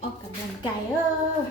Ô cầm làm cày ơ.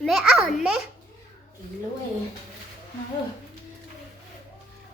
Mẹ ổn đấy. Kỳ luôn. Nó ơi.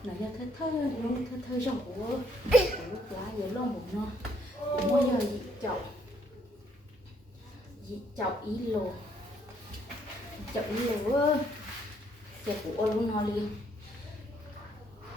Nó giờ thơ luôn thơ rổ. Lúc lá giờ lông bụng nó. Cũng bây giờ dị chậu ý lồ. Chậu ý lồ ơ. Giờ của luôn nó liền.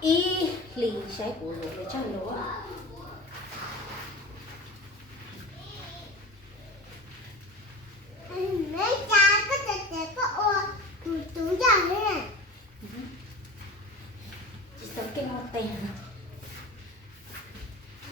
Y liền sẽ của lồ để cho lồ ạ. Mẹ cha có chặt có ô túi giờ thế này. Chị sống cái ngọn tiền.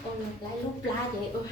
Ôi lấy lúc lá vậy ôi.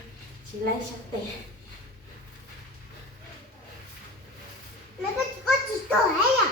Chị lấy sạch tiền. Mẹ có chỉ tuổi à?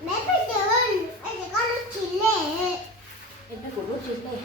Mẹ bây giờ con nó chỉ lệ. Em nó của lúc chị lấy.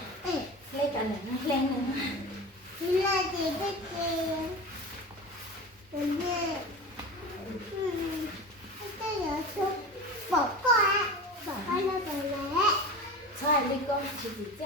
Lấy cả này nó lên nữa. Chỉ là gì cái gì? Mẹ. Cái giờ xuống bỏ qua. Bỏ qua nó rồi lệ. Sao em đi con chị gì chứ?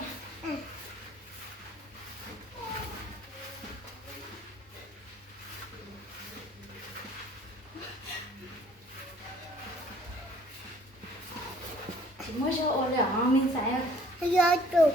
Chị mới cho ô lửa mình sẽ Giờ tụi.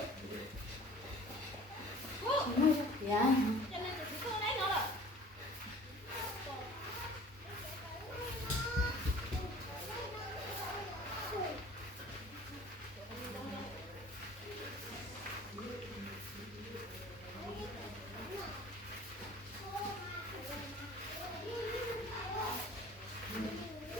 chị mới cho dạ.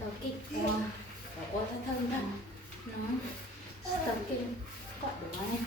Tao kịch ô thân đó nó tao kịch gọi đúng anh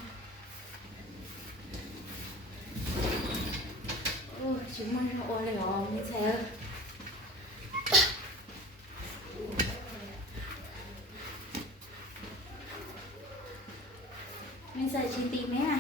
ôi chúng mình ô này nó mình sẽ mình sẽ chỉ tìm ấy à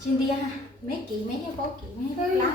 trên đi ha mấy kỹ mấy cái có kỹ mấy cái lá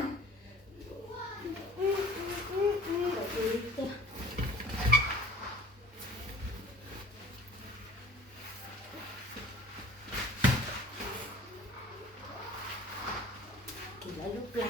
kỹ lại lúc lá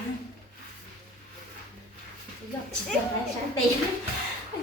giờ chỉ giờ lại sáng tiền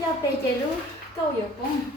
giờ tiền chơi luôn câu giờ con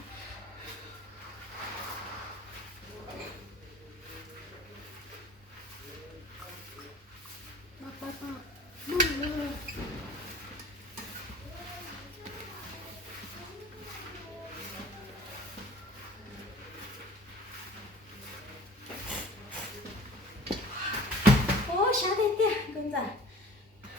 ô sáng thế tia con già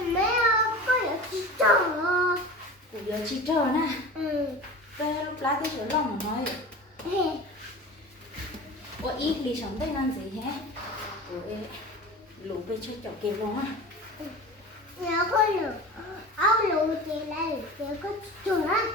Mẹ ơi, có giờ chỉ chờ. của giờ chỉ chờ nè về lúc lá cái sữa lòng mà nói ô ít đi sống đây làm gì hả ôi lũ về chơi chọc kêu luôn á Nhớ có lửa áo lù thì lại thì có chờ lắm.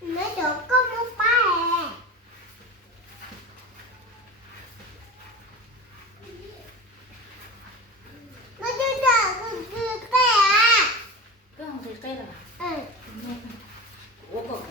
Mẹ chỗ có một ba à. Nó chưa chờ con chưa té à. cứ không thấy cây là ủa cậu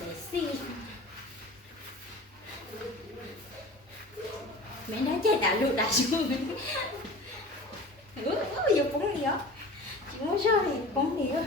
để xì mẹ nói chơi đã lụt đã xuống giờ cũng đi đó chị muốn sao thì cũng đi đó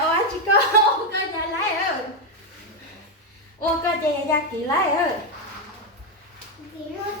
ô chị cô nhà lái ơi ô cơ chị ra chị lái ơi Chị nói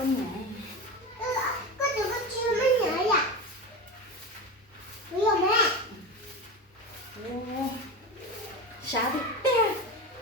con nhảy. Có được có chưa mới nhảy à? Bây giờ mẹ. Ô, xá thì té.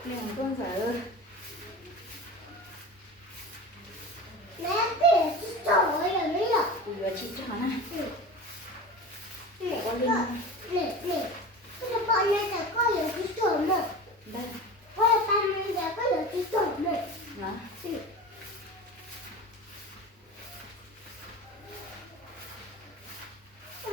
Nè con sợ. Mẹ kìa, trời ơi là mấy giờ? Vừa chị cho hả? Nè, Con lên. nè. Cái là bọn này sẽ có những cái trời mà. Đây. Ôi, ba này sẽ có những cái trời mà. Đó.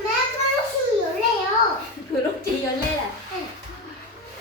Mẹ có lúc sử dụng này không? Cứ lúc chị rồi lên là.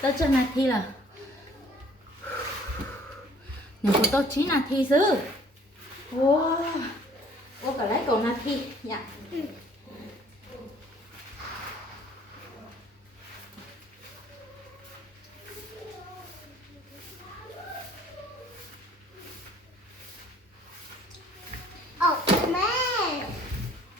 Tao cho nạt thi là. Nhà của tao 9 nạt thi chứ. Wow. Ô cả lấy cầu nạt thi. Dạ.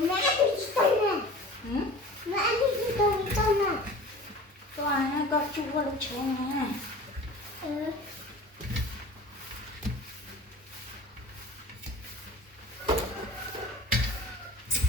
Mẹ đi chị Tân này. Ừ? Mẹ đi chị Tân này. Có chua lúc trẻ nha. Ừ.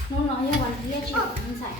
Nó nói như vậy thì chị không xài.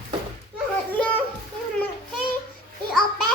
Đi ở bé.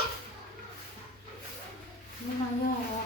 Nó nói như vậy.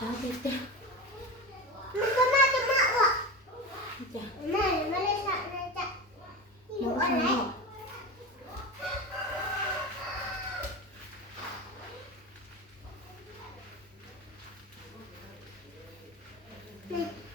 Sao biết thế? Mẹ có mẹ cho mẹ ạ. Dạ. Mẹ lên sẵn này chạy. Đi Nó ở không đấy. rồi.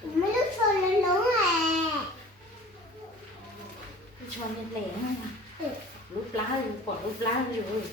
Mấy lúc sau lớn lớn à. Cho nên lẻ thôi à. Ừ. Lúc lá rồi, còn lúc lá rồi.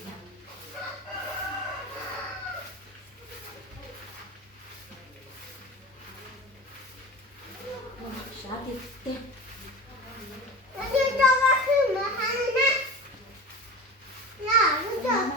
Sao biết thế? Nó đi cho nó khi mà hắn nè. Nào, nó cho.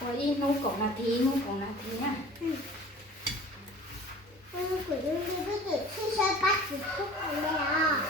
Ôi, nó còn là thì nha. Ừ. Của chúng tôi biết được khi sao bắt được thuốc ở đây à.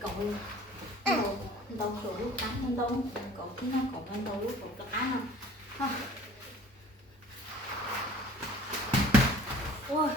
Cậu đâu sửa lúc cắn lên đâu. Cậu thấy nó còn lên đâu lúc cậu cá không? Ha. Ôi.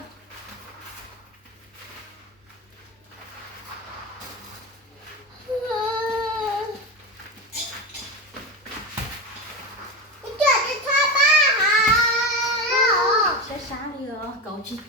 Sẽ sáng đi rồi, cậu chị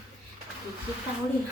tao đi.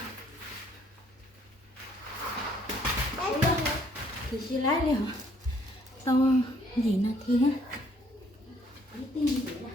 Thì chị lấy liều. Tao gì nó thì á. Cái tin gì nè.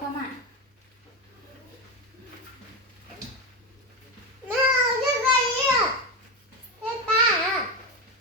Không ạ.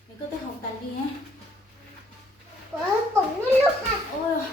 Mày có tới học tàn đi á. Ôi.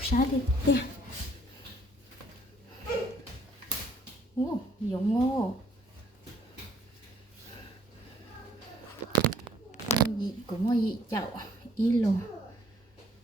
Sáng đi đi. Ô, giống ô. Gì cũng có gì chậu ý luôn.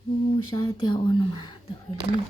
Ô, sao theo nó mà, tao phải lên.